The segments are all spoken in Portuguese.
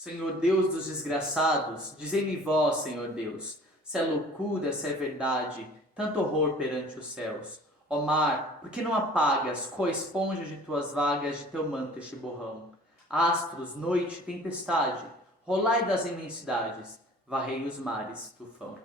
Senhor Deus dos desgraçados, dizei-me vós, Senhor Deus, se é loucura, se é verdade, tanto horror perante os céus. Ó mar, por que não apagas, com a esponja de tuas vagas, de teu manto este borrão? Astros, noite, tempestade, rolai das imensidades, varrei os mares, tufão.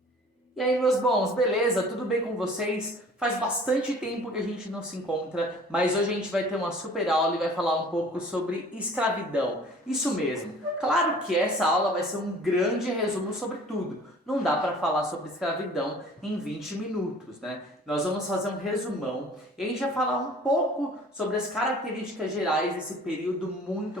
E aí, meus bons, beleza? Tudo bem com vocês? Faz bastante tempo que a gente não se encontra, mas hoje a gente vai ter uma super aula e vai falar um pouco sobre escravidão. Isso mesmo. Claro que essa aula vai ser um grande resumo sobre tudo. Não dá para falar sobre escravidão em 20 minutos, né? Nós vamos fazer um resumão e a gente vai falar um pouco sobre as características gerais desse período muito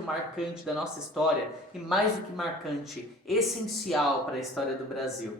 marcante da nossa história e, mais do que marcante, essencial para a história do Brasil.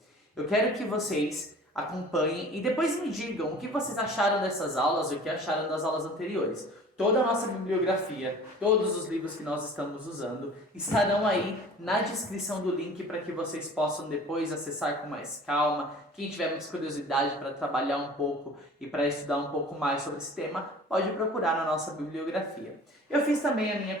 Eu quero que vocês acompanhem e depois me digam o que vocês acharam dessas aulas e o que acharam das aulas anteriores. Toda a nossa bibliografia, todos os livros que nós estamos usando estarão aí na descrição do link para que vocês possam depois acessar com mais calma. Quem tiver mais curiosidade para trabalhar um pouco e para estudar um pouco mais sobre esse tema, pode procurar na nossa bibliografia. Eu fiz também a minha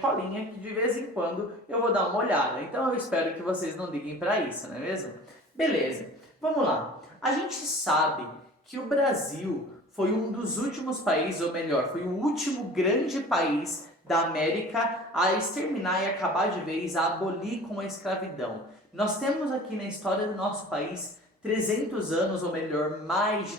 colinha, que de vez em quando eu vou dar uma olhada, então eu espero que vocês não liguem para isso, não é mesmo? Beleza, vamos lá. A gente sabe que o Brasil foi um dos últimos países, ou melhor, foi o último grande país da América a exterminar e acabar de vez, a abolir com a escravidão. Nós temos aqui na história do nosso país 300 anos, ou melhor, mais de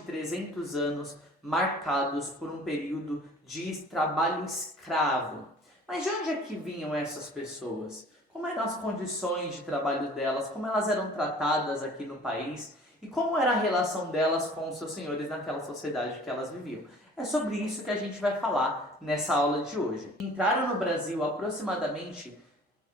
300 anos marcados por um período de trabalho escravo. Mas de onde é que vinham essas pessoas? Como eram as condições de trabalho delas, como elas eram tratadas aqui no país e como era a relação delas com os seus senhores naquela sociedade que elas viviam. É sobre isso que a gente vai falar nessa aula de hoje. Entraram no Brasil aproximadamente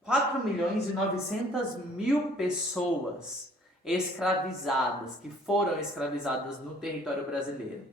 4.900.000 pessoas escravizadas, que foram escravizadas no território brasileiro.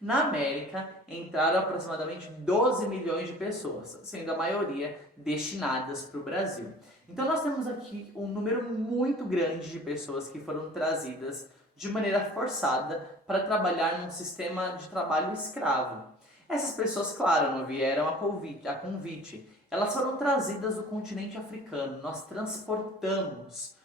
Na América, entraram aproximadamente 12 milhões de pessoas, sendo a maioria destinadas para o Brasil. Então nós temos aqui um número muito grande de pessoas que foram trazidas de maneira forçada para trabalhar num sistema de trabalho escravo. Essas pessoas, claro, não vieram a convite. Elas foram trazidas do continente africano. Nós transportamos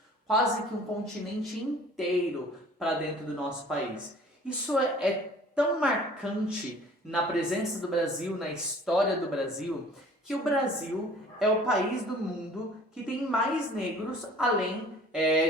quase que um continente inteiro para dentro do nosso país. Isso é tão marcante na presença do Brasil, na história do Brasil, que o Brasil é o país do mundo que tem mais negros além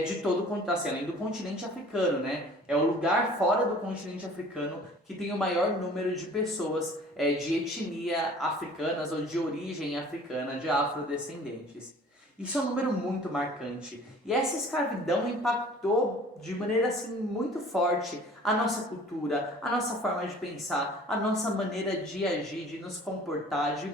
de todo além do continente africano, né? É o lugar fora do continente africano que tem o maior número de pessoas de etnia africanas ou de origem africana, de afrodescendentes. Isso é um número muito marcante. E essa escravidão impactou de maneira assim muito forte a nossa cultura, a nossa forma de pensar, a nossa maneira de agir, de nos comportar, de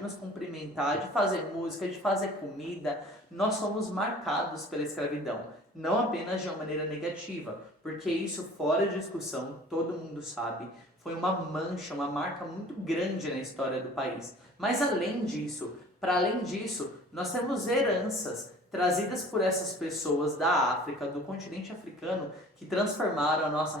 nos cumprimentar, de fazer música, de fazer comida. Nós somos marcados pela escravidão, não apenas de uma maneira negativa, porque isso, fora de discussão, todo mundo sabe, foi uma mancha, uma marca muito grande na história do país. Mas além disso, para além disso, nós temos heranças trazidas por essas pessoas da África, do continente africano, que transformaram a nossa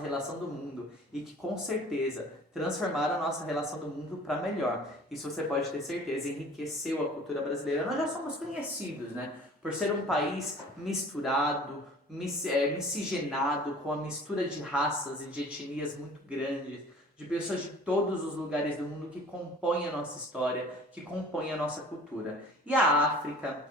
relação do mundo e que com certeza transformaram a nossa relação do mundo para melhor. Isso você pode ter certeza, enriqueceu a cultura brasileira. Nós já somos conhecidos, né, por ser um país misturado, miscigenado, com a mistura de raças e de etnias muito grandes, de pessoas de todos os lugares do mundo que compõem a nossa história, que compõem a nossa cultura. E a África,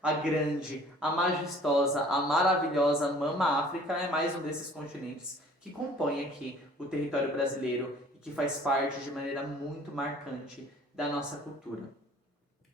a grande, a majestosa, a maravilhosa Mama África é mais um desses continentes que compõe aqui o território brasileiro e que faz parte de maneira muito marcante da nossa cultura.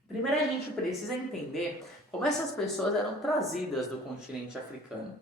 Primeiro a gente precisa entender como essas pessoas eram trazidas do continente africano.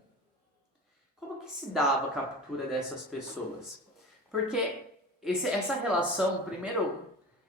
Como que se dava a captura dessas pessoas? Porque essa relação, primeiro,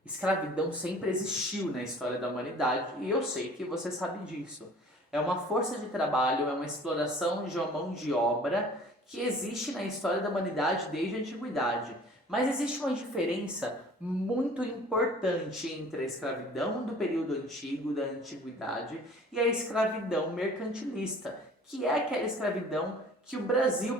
escravidão sempre existiu na história da humanidade e eu sei que você sabe disso. É uma força de trabalho, é uma exploração de uma mão de obra que existe na história da humanidade desde a antiguidade. Mas existe uma diferença muito importante entre a escravidão do período antigo, da antiguidade, e a escravidão mercantilista, que é aquela escravidão que o Brasil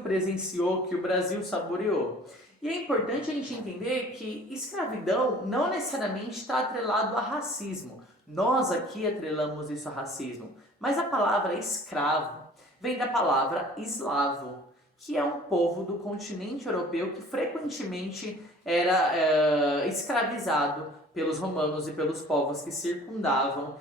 presenciou, que o Brasil saboreou. E é importante a gente entender que escravidão não necessariamente está atrelado a racismo. Nós aqui atrelamos isso a racismo, mas a palavra escravo vem da palavra eslavo, que é um povo do continente europeu que frequentemente era escravizado pelos romanos e pelos povos que circundavam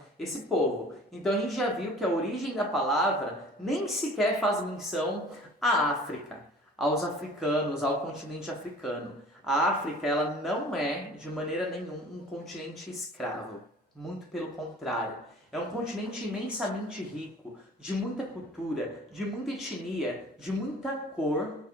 esse povo. Então a gente já viu que a origem da palavra nem sequer faz menção à África, aos africanos, ao continente africano. A África, ela não é de maneira nenhuma um continente escravo, muito pelo contrário. É um continente imensamente rico, de muita cultura, de muita etnia, de muita cor,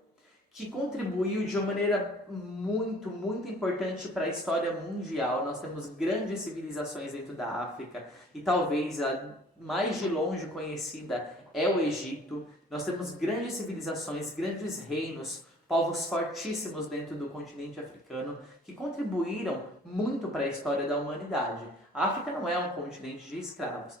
que contribuiu de uma maneira muito importante para a história mundial. Nós temos grandes civilizações dentro da África e talvez a mais de longe conhecida é o Egito. Nós temos grandes civilizações, grandes reinos, povos fortíssimos dentro do continente africano que contribuíram muito para a história da humanidade. A África não é um continente de escravos,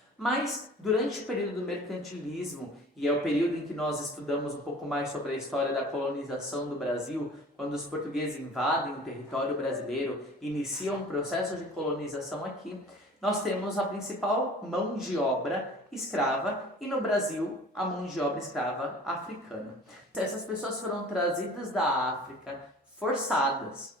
mas durante o período do mercantilismo, e é o período em que nós estudamos um pouco mais sobre a história da colonização do Brasil, quando os portugueses invadem o território brasileiro, iniciam um processo de colonização aqui, nós temos a principal mão de obra escrava e no Brasil a mão de obra escrava africana. Essas pessoas foram trazidas da África forçadas.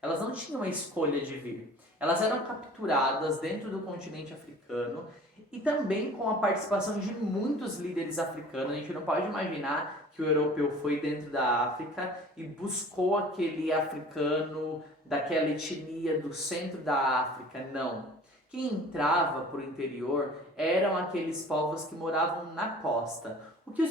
Elas não tinham a escolha de vir. Elas eram capturadas dentro do continente africano e também com a participação de muitos líderes africanos. A gente não pode imaginar que o europeu foi dentro da África e buscou aquele africano daquela etnia do centro da África. Não. Quem entrava para o interior eram aqueles povos que moravam na costa. O que os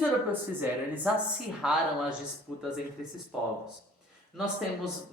europeus fizeram? Eles acirraram as disputas entre esses povos. Nós temos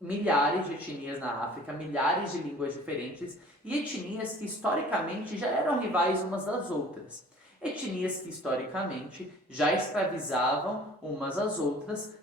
milhares de etnias na África, milhares de línguas diferentes e etnias que historicamente já eram rivais umas das outras. Etnias que historicamente já escravizavam umas às outras,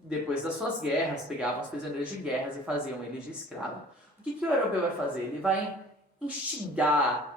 depois das suas guerras, pegavam os prisioneiros de guerras e faziam eles de escravo. O que o europeu vai fazer? Ele vai instigar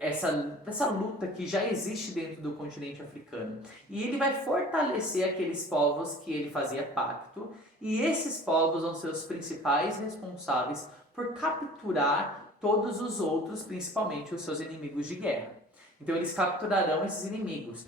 essa luta que já existe dentro do continente africano. E ele vai fortalecer aqueles povos que ele fazia pacto, e esses povos vão ser os principais responsáveis por capturar todos os outros, principalmente os seus inimigos de guerra. Então eles capturarão esses inimigos.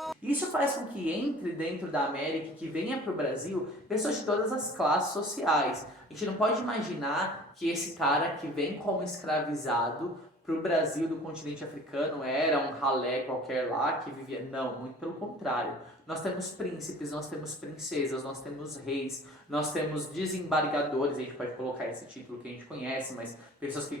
Isso faz com que entre dentro da América, que venha para o Brasil, pessoas de todas as classes sociais. A gente não pode imaginar que esse cara que vem como escravizado para o Brasil do continente africano era um ralé qualquer lá que vivia. Não, muito pelo contrário. Nós temos príncipes, nós temos princesas, nós temos reis, nós temos desembargadores, a gente pode colocar esse título que a gente conhece, mas pessoas que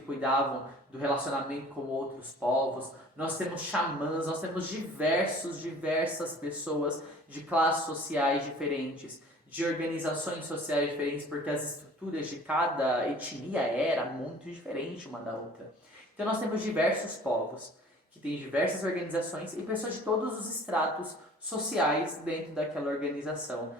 cuidavam do relacionamento com outros povos. Nós temos xamãs, nós temos diversas pessoas de classes sociais diferentes, de organizações sociais diferentes, porque as estruturas de cada etnia era muito diferente uma da outra. Então nós temos diversos povos, que têm diversas organizações e pessoas de todos os estratos sociais dentro daquela organização,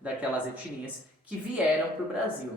daquelas etnias que vieram para o Brasil.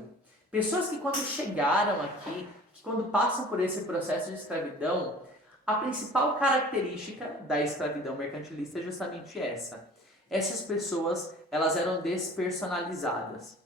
Pessoas que quando chegaram aqui, que quando passam por esse processo de escravidão, a principal característica da escravidão mercantilista é justamente essa. Essas pessoas, elas eram despersonalizadas.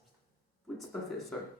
Putz, professor,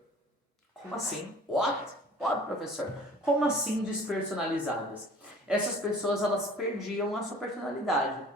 como assim? What, professor? Como assim despersonalizadas? Essas pessoas, elas perdiam a sua personalidade.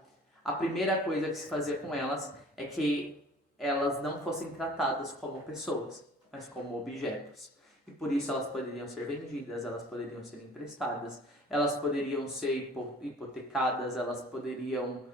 A primeira coisa que se fazia com elas é que elas não fossem tratadas como pessoas, mas como objetos. E por isso elas poderiam ser vendidas, elas poderiam ser emprestadas, elas poderiam ser hipotecadas, elas poderiam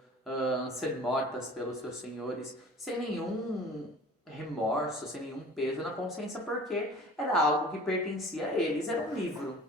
ser mortas pelos seus senhores, sem nenhum remorso, sem nenhum peso na consciência, porque era algo que pertencia a eles, era um livro.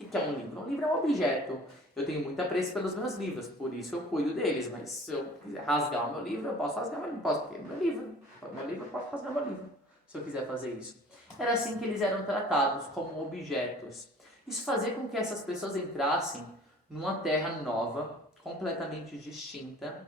O que é um livro? Um livro é um objeto. Eu tenho muito apreço pelos meus livros, por isso eu cuido deles, mas se eu quiser rasgar o meu livro, eu posso rasgar meu livro, porque é meu livro, eu posso rasgar meu livro, se eu quiser fazer isso. Era assim que eles eram tratados, como objetos. Isso fazia com que essas pessoas entrassem numa terra nova, completamente distinta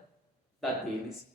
da deles,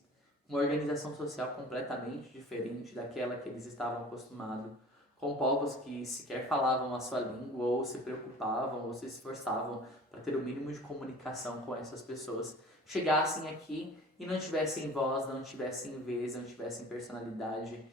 uma organização social completamente diferente daquela que eles estavam acostumados, com povos que sequer falavam a sua língua, ou se preocupavam, ou se esforçavam para ter o mínimo de comunicação com essas pessoas, chegassem aqui e não tivessem voz, não tivessem vez, não tivessem personalidade,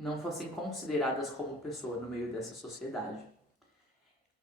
não fossem consideradas como pessoa no meio dessa sociedade.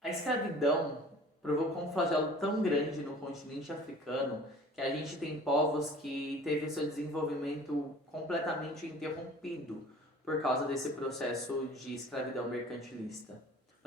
A escravidão provocou um flagelo tão grande no continente africano que a gente tem povos que teve seu desenvolvimento completamente interrompido por causa desse processo de escravidão mercantilista.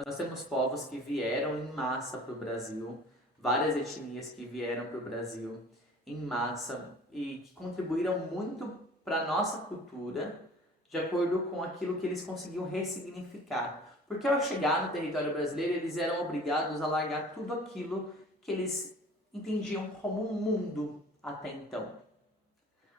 Nós temos povos que vieram em massa para o Brasil, várias etnias que vieram para o Brasil em massa e que contribuíram muito para a nossa cultura de acordo com aquilo que eles conseguiam ressignificar. Porque ao chegar no território brasileiro, eles eram obrigados a largar tudo aquilo que eles entendiam como um mundo até então.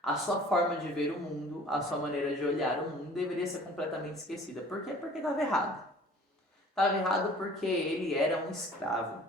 A sua forma de ver o mundo, a sua maneira de olhar o mundo deveria ser completamente esquecida. Por quê? Porque estava errado. Estava errado porque ele era um escravo.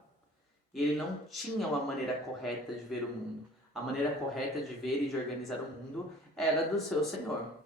E ele não tinha uma maneira correta de ver o mundo. A maneira correta de ver e de organizar o mundo era do seu senhor.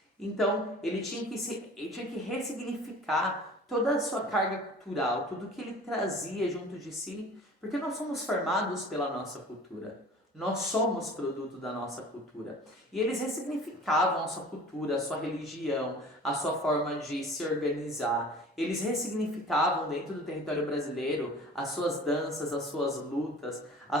Então, ele tinha que ressignificar toda a sua carga cultural, tudo que ele trazia junto de si, porque nós somos formados pela nossa cultura. Nós somos produto da nossa cultura. E eles ressignificavam a sua cultura, a sua religião, a sua forma de se organizar. Eles ressignificavam dentro do território brasileiro as suas danças, as suas lutas, a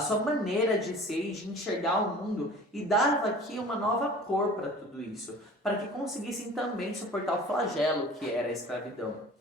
sua maneira de ser e de enxergar o mundo e dava aqui uma nova cor para tudo isso, para que conseguissem também suportar o flagelo que era a escravidão.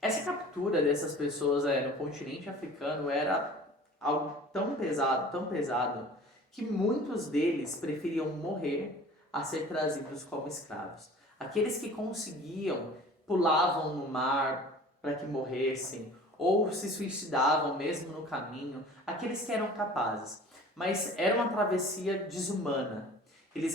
Essa captura dessas pessoas no continente africano era algo tão pesado, que muitos deles preferiam morrer a ser trazidos como escravos. Aqueles que conseguiam pulavam no mar para que morressem, ou se suicidavam mesmo no caminho, aqueles que eram capazes. Mas era uma travessia desumana. Eles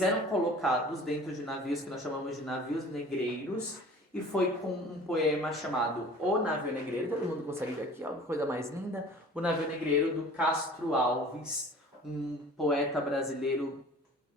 eram colocados dentro de navios que nós chamamos de navios negreiros, e foi com um poema chamado O Navio Negreiro, todo mundo consegue ver aqui, ó, que coisa mais linda, O Navio Negreiro, do Castro Alves, um poeta brasileiro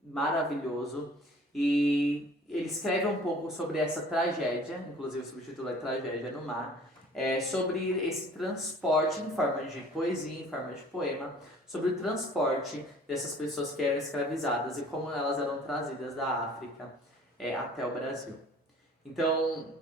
maravilhoso, e ele escreve um pouco sobre essa tragédia, inclusive o subtítulo é Tragédia no Mar, sobre esse transporte em forma de poesia, em forma de poema, sobre o transporte dessas pessoas que eram escravizadas e como elas eram trazidas da África até o Brasil. Então,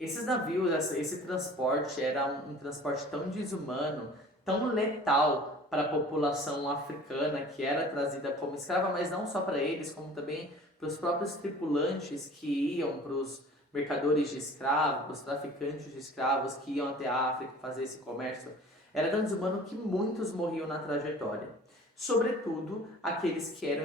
esses navios, esse transporte era um transporte tão desumano, tão letal para a população africana que era trazida como escrava, mas não só para eles, como também para os próprios tripulantes que iam, para os mercadores de escravos, para os traficantes de escravos que iam até a África fazer esse comércio. Era tão desumano que muitos morriam na trajetória. Sobretudo aqueles que eram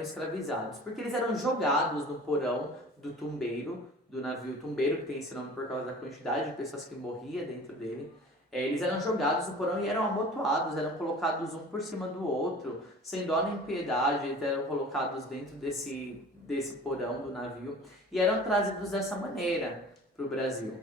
escravizados, porque eles eram jogados no porão do tumbeiro, do navio tumbeiro, que tem esse nome por causa da quantidade de pessoas que morria dentro dele. Eles eram jogados no porão e eram amontoados, eram colocados um por cima do outro, sem dó nem piedade, eles eram colocados dentro desse porão do navio e eram trazidos dessa maneira para o Brasil.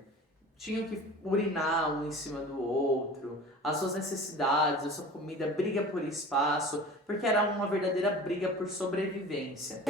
Tinham que urinar um em cima do outro, as suas necessidades, a sua comida, briga por espaço, porque era uma verdadeira briga por sobrevivência.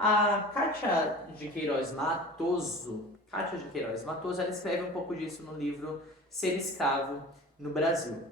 A Kátia de Queiroz Matoso, ela escreve um pouco disso no livro Ser Escravo no Brasil.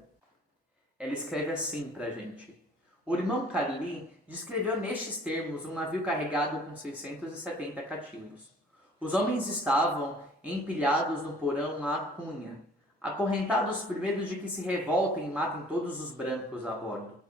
Ela escreve assim pra gente. O irmão Carli descreveu nestes termos um navio carregado com 670 cativos. Os homens estavam empilhados no porão à cunha, acorrentados por medo de que se revoltem e matem todos os brancos a bordo.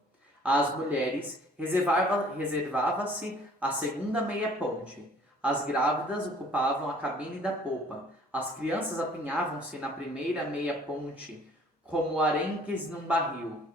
Às mulheres reservava-se a segunda meia ponte. As grávidas ocupavam a cabine da popa. As crianças apinhavam-se na primeira meia ponte, como arenques num barril.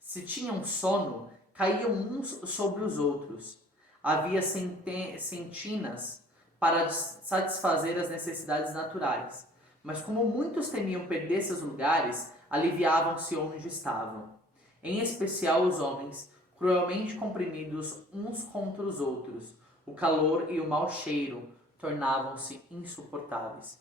Se tinham sono, caíam uns sobre os outros. Havia sentinas para satisfazer as necessidades naturais. Mas como muitos temiam perder seus lugares, aliviavam-se onde estavam. Em especial os homens, cruelmente comprimidos uns contra os outros. O calor e o mau cheiro tornavam-se insuportáveis.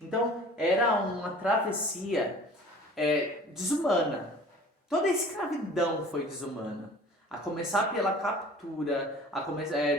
Então, era uma travessia desumana. Toda a escravidão foi desumana. A começar pela captura,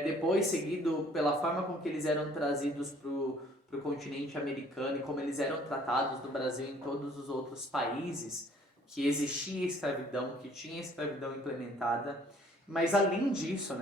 depois seguido pela forma com que eles eram trazidos para o continente americano e como eles eram tratados no Brasil e em todos os outros países que existia escravidão, que tinha escravidão implementada. Mas além disso,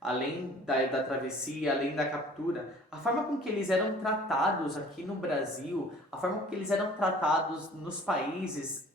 além da travessia, além da captura, a forma com que eles eram tratados aqui no Brasil, a forma com que eles eram tratados nos países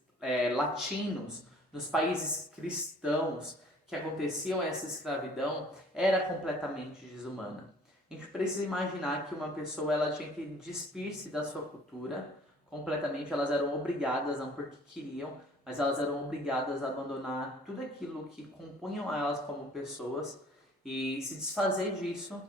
latinos, nos países cristãos que aconteciam essa escravidão, era completamente desumana. A gente precisa imaginar que uma pessoa ela tinha que despir-se da sua cultura completamente, elas eram obrigadas, não porque queriam, mas elas eram obrigadas a abandonar tudo aquilo que compunham elas como pessoas e se desfazer disso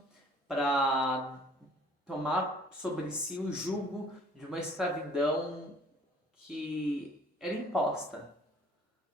para tomar sobre si o jugo de uma escravidão que era imposta.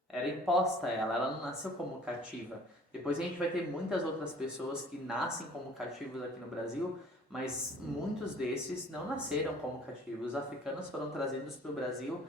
Era imposta a ela não nasceu como cativa. Depois a gente vai ter muitas outras pessoas que nascem como cativos aqui no Brasil, mas muitos desses não nasceram como cativos. Os africanos foram trazidos para o Brasil,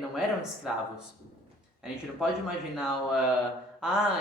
não eram escravos. A gente não pode imaginar,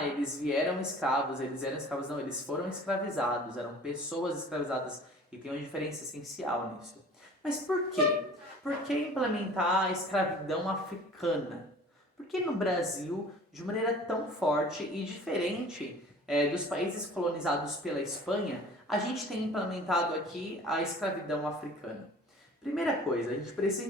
eles vieram escravos, eles eram escravos. Não, eles foram escravizados, eram pessoas escravizadas e tem uma diferença essencial nisso. Mas por quê? Por que implementar a escravidão africana? Porque no Brasil, de maneira tão forte e diferente dos países colonizados pela Espanha, a gente tem implementado aqui a escravidão africana. Primeira coisa, a gente precisa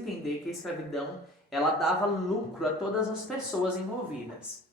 entender que a escravidão ela dava lucro a todas as pessoas envolvidas.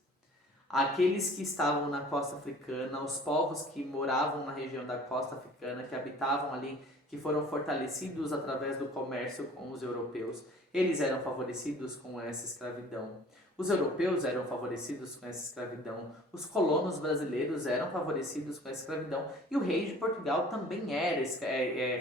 Aqueles que estavam na costa africana, os povos que moravam na região da costa africana, que habitavam ali, que foram fortalecidos através do comércio com os europeus, eles eram favorecidos com essa escravidão. Os europeus eram favorecidos com essa escravidão, os colonos brasileiros eram favorecidos com essa escravidão e o rei de Portugal também era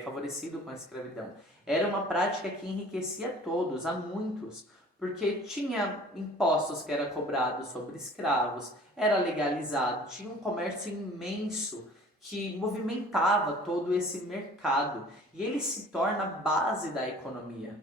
favorecido com essa escravidão. Era uma prática que enriquecia todos, a muitos, porque tinha impostos que eram cobrados sobre escravos, era legalizado, tinha um comércio imenso que movimentava todo esse mercado e ele se torna a base da economia.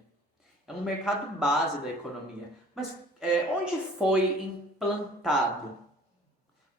É um mercado base da economia. Mas onde foi implantado?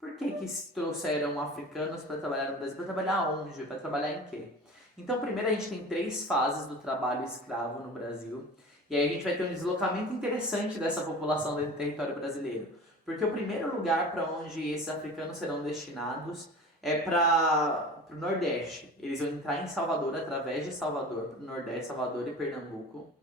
Por que se trouxeram africanos para trabalhar no Brasil? Para trabalhar onde? Para trabalhar em quê? Então, primeiro a gente tem 3 fases do trabalho escravo no Brasil. E aí a gente vai ter um deslocamento interessante dessa população dentro do território brasileiro. Porque o primeiro lugar para onde esses africanos serão destinados é para o Nordeste. Eles vão entrar em Salvador, através de Salvador, para o Nordeste, Salvador e Pernambuco.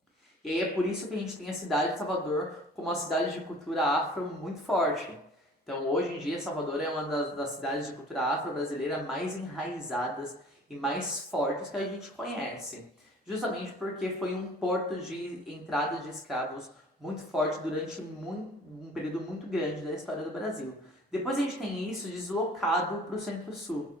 E aí é por isso que a gente tem a cidade de Salvador como uma cidade de cultura afro muito forte. Então hoje em dia Salvador é uma das cidades de cultura afro-brasileira mais enraizadas e mais fortes que a gente conhece. Justamente porque foi um porto de entrada de escravos muito forte durante um período muito grande da história do Brasil. Depois a gente tem isso deslocado para o Centro-Sul.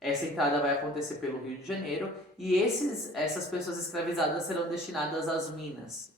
Essa entrada vai acontecer pelo Rio de Janeiro e essas pessoas escravizadas serão destinadas às minas.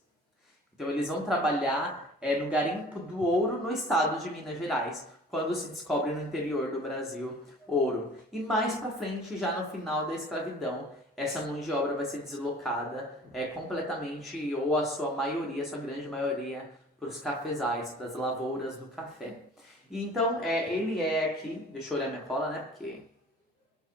Então eles vão trabalhar no garimpo do ouro no estado de Minas Gerais, quando se descobre no interior do Brasil ouro. E mais para frente, já no final da escravidão, essa mão de obra vai ser deslocada completamente, ou a sua maioria, a sua grande maioria, para os cafezais, para as lavouras do café. E então ele aqui, deixa eu olhar minha cola, né, porque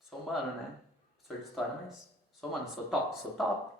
sou humano, né? Professor de história, mas sou humano, sou top,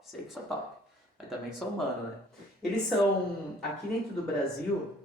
sei que sou top. Mas também sou humano, né? Eles são, aqui dentro do Brasil,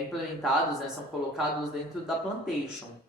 implementados, né, são colocados dentro da plantation,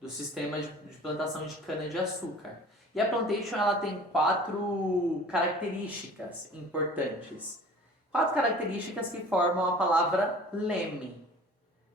do sistema de plantação de cana-de-açúcar. E a plantation, ela tem 4 características importantes. 4 características que formam a palavra leme.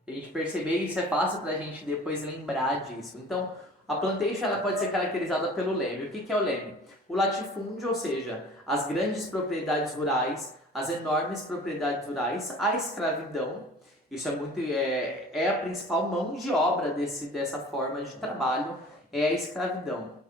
A gente perceber isso é fácil pra gente depois lembrar disso. Então, a plantation ela pode ser caracterizada pelo leme. O que é o leme? O latifúndio, ou seja, as grandes propriedades rurais, as enormes propriedades rurais, a escravidão. Isso é a principal mão de obra dessa forma de trabalho, é a escravidão.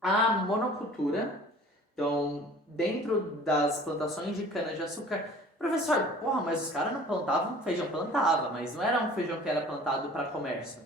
A monocultura, então, dentro das plantações de cana-de-açúcar, professor, mas os caras não plantavam feijão? Plantava, mas não era um feijão que era plantado para comércio.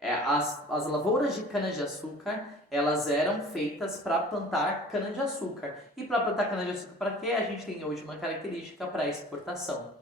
As lavouras de cana-de-açúcar, elas eram feitas para plantar cana-de-açúcar. E para plantar cana-de-açúcar, para quê? A gente tem hoje uma característica para exportação.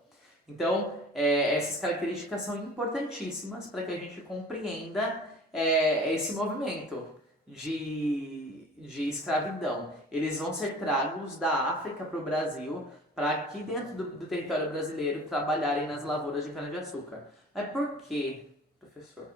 Então, essas características são importantíssimas para que a gente compreenda esse movimento de escravidão. Eles vão ser tragos da África para o Brasil, para aqui dentro do território brasileiro trabalharem nas lavouras de cana-de-açúcar. Mas por quê? professor,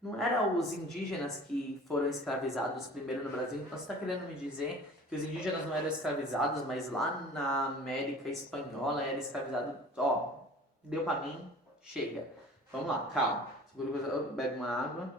não eram os indígenas que foram escravizados primeiro no Brasil? Então você está querendo me dizer que os indígenas não eram escravizados, mas lá na América Espanhola era escravizado? Ó, deu pra mim, chega. Vamos lá, calma. Segura, bebe uma água.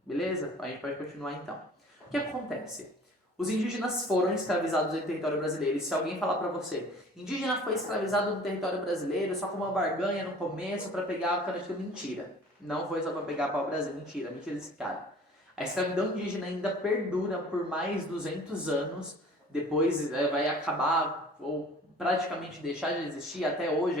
Beleza? A gente pode continuar então. O que acontece? Os indígenas foram escravizados em território brasileiro. E se alguém falar pra você, indígena foi escravizado no território brasileiro só com uma barganha no começo para pegar a cana, mentira. Não foi só para pegar para o Brasil, mentira desse cara. A escravidão indígena ainda perdura por mais 200 anos, depois vai acabar ou praticamente deixar de existir, até hoje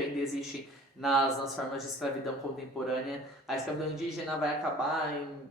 ainda existe nas formas de escravidão contemporânea. A escravidão indígena vai acabar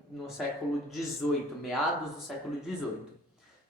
no século XVIII, meados do século XVIII.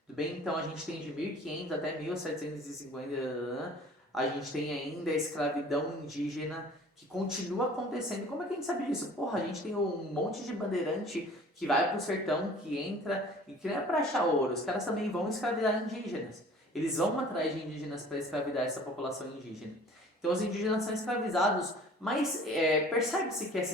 Tudo bem? Então a gente tem de 1500 até 1750, a gente tem ainda a escravidão indígena que continua acontecendo. Como é que a gente sabe disso? Porra, a gente tem um monte de bandeirante que vai pro sertão, que entra e que não é pra achar ouro. Os caras também vão escravidar indígenas. Eles vão atrás de indígenas para escravidar essa população indígena. Então os indígenas são escravizados, mas percebe-se que essa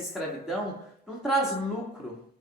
escravidão não traz lucro,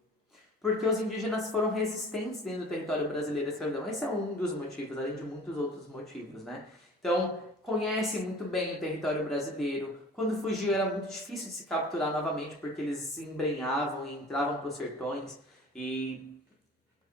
porque os indígenas foram resistentes dentro do território brasileiro à escravidão. Esse é um dos motivos, além de muitos outros motivos, né? Então, conhecem muito bem o território brasileiro. Quando fugiu era muito difícil de se capturar novamente, porque eles se embrenhavam e entravam para os sertões e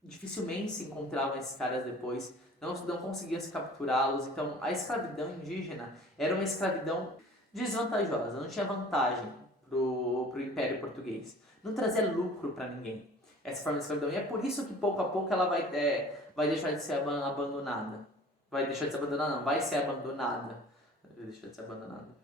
dificilmente se encontravam esses caras depois. Não conseguiam se capturá-los. Então, a escravidão indígena era uma escravidão desvantajosa, não tinha vantagem pro Império Português. Não trazia lucro para ninguém essa forma de escravidão. E é por isso que pouco a pouco ela vai deixar de ser abandonada. Vai deixar de ser abandonada, não, vai ser abandonada. Vai deixar de ser abandonada.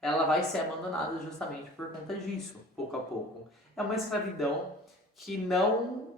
Ela vai ser abandonada justamente por conta disso, pouco a pouco. É uma escravidão que não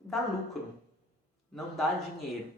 dá lucro, não dá dinheiro.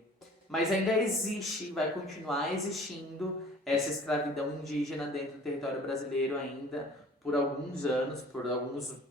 Mas ainda existe, vai continuar existindo essa escravidão indígena dentro do território brasileiro ainda por alguns anos, por alguns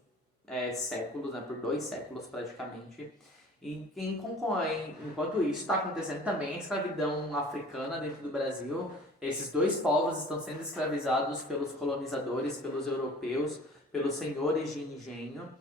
séculos, né, por 2 séculos praticamente. E enquanto isso está acontecendo também a escravidão africana dentro do Brasil. Esses 2 povos estão sendo escravizados pelos colonizadores, pelos europeus, pelos senhores de engenho.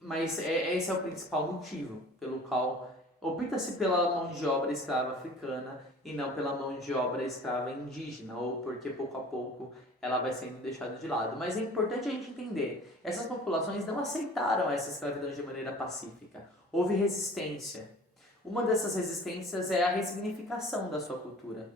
Mas esse é o principal motivo pelo qual opta-se pela mão de obra escrava africana e não pela mão de obra escrava indígena, ou porque pouco a pouco ela vai sendo deixada de lado. Mas é importante a gente entender, essas populações não aceitaram essa escravidão de maneira pacífica. Houve resistência. Uma dessas resistências é a ressignificação da sua cultura.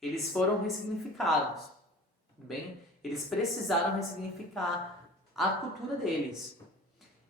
Eles foram ressignificados, bem? Eles precisaram ressignificar a cultura deles.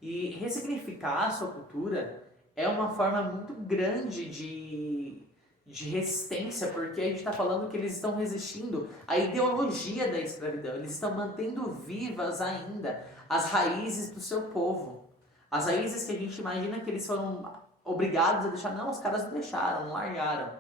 E ressignificar a sua cultura é uma forma muito grande de resistência, porque a gente está falando que eles estão resistindo à ideologia da escravidão, eles estão mantendo vivas ainda as raízes do seu povo. As raízes que a gente imagina que eles foram obrigados a deixar, não, os caras não deixaram, não largaram.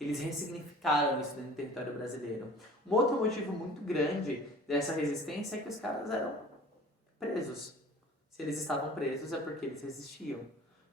Eles ressignificaram isso dentro do território brasileiro. Um outro motivo muito grande dessa resistência é que os caras eram presos. Se eles estavam presos é porque eles resistiam.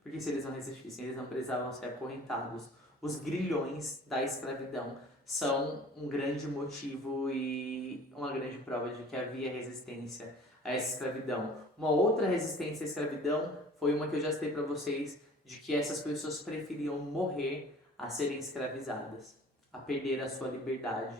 Porque se eles não resistissem, eles não precisavam ser acorrentados. Os grilhões da escravidão são um grande motivo e uma grande prova de que havia resistência a essa escravidão. Uma outra resistência à escravidão foi uma que eu já citei para vocês, de que essas pessoas preferiam morrer a serem escravizadas, a perder a sua liberdade,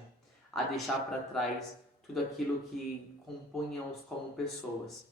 a deixar para trás tudo aquilo que compunha-os como pessoas.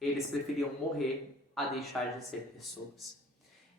Eles preferiam morrer a deixar de ser pessoas.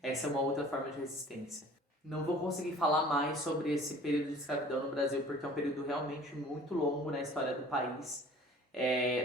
Essa é uma outra forma de resistência. Não vou conseguir falar mais sobre esse período de escravidão no Brasil, porque é um período realmente muito longo na história do país.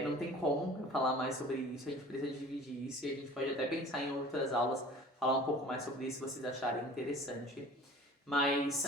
Não tem como eu falar mais sobre isso, a gente precisa dividir isso e a gente pode até pensar em outras aulas, falar um pouco mais sobre isso se vocês acharem interessante. Mas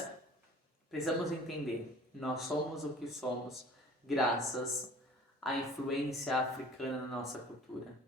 precisamos entender, nós somos o que somos graças à influência africana na nossa cultura.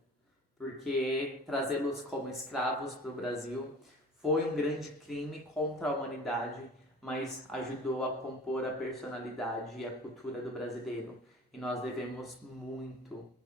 Porque trazê-los como escravos para o Brasil foi um grande crime contra a humanidade, mas ajudou a compor a personalidade e a cultura do brasileiro. E nós devemos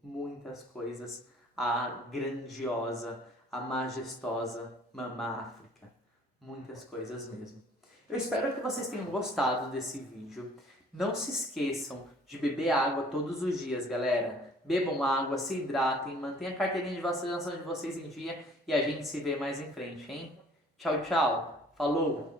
muitas coisas à grandiosa, à majestosa Mamã África. Muitas coisas mesmo. Eu espero que vocês tenham gostado desse vídeo. Não se esqueçam de beber água todos os dias, galera. Bebam água, se hidratem, mantenham a carteirinha de vacinação de vocês em dia e a gente se vê mais em frente, hein? Tchau, tchau. Falou!